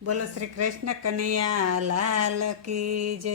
બોલો શ્રી કૃષ્ણ કનૈયા લાલ કી જય।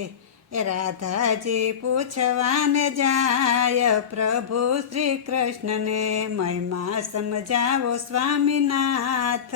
એ રાધાજી પૂછવાને જાય પ્રભુ શ્રી કૃષ્ણને મહિમા સમજાવો સ્વામીનાથ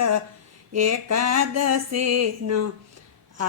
એકાદશીનો।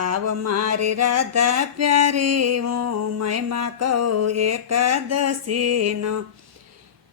આવ મારી રાધા પ્યારી હું મહિમા કહું એકાદશીનો।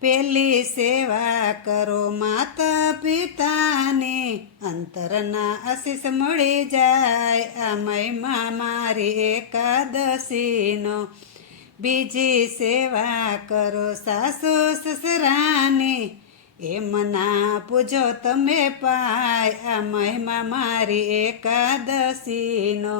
પેલી સેવા કરો માતા પિતાની અંતરના આશીષ મળી જાય આ મહિમા મારી એકાદશીનો। બીજી સેવા કરો સાસુ સસરાની એમના પૂજો તમે પાય આ મહિમા મારી એકાદશીનો।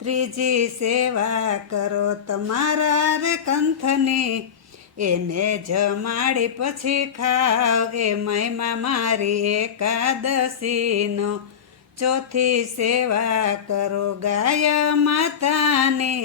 ત્રીજી સેવા કરો તમારા રે કંથની એને જમાડી પછી ખાવ એ મહિમા મારી એકાદશીનો। ચોથી સેવા કરો ગાય માતાની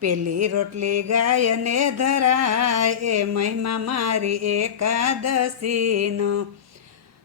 પેલી રોટલી ગાયને ધરાય એ મહિમા મારી એકાદશીનો।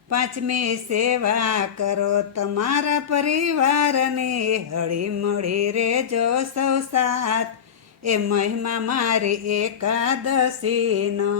પાંચમી સેવા કરો તમારા પરિવારની હળી મળી રેજો સૌ સાથ એ મહિમા મારી એકાદશીનો।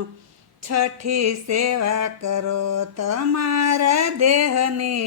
છઠ્ઠી સેવા કરો તમારા દેહની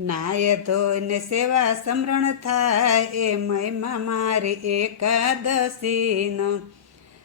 નાય ધોઈને સેવા સમરણ થાય એ મહિમા મારી એકાદશીનો।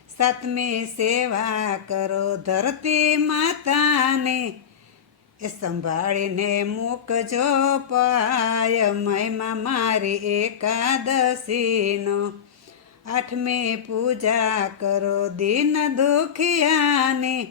સાતમી સેવા કરો ધરતી માતાની એ સંભાળીને મૂકજો પાય મહિમા મારી એકાદશીનો। આઠમી પૂજા કરો દીન દુખિયાની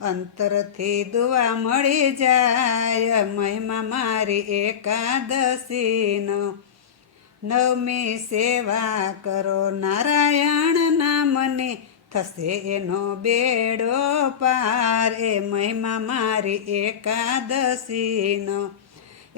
અંતરથી દુઆ મળી જાય મહિમા મારી એકાદશીનો। નવમી સેવા કરો નારાયણ નામની થશે એનો બેડો પાર એ મહિમા મારી એકાદશીનો।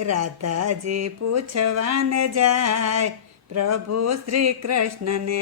રાધાજી પૂછવાને જાય પ્રભુ શ્રી કૃષ્ણને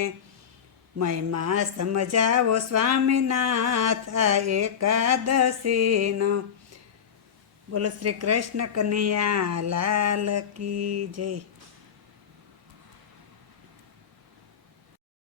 મહિમા સમજાવો સ્વામીનાથ આ એકાદશીનો। બોલો શ્રી કૃષ્ણ કનૈયા લાલ કી જય।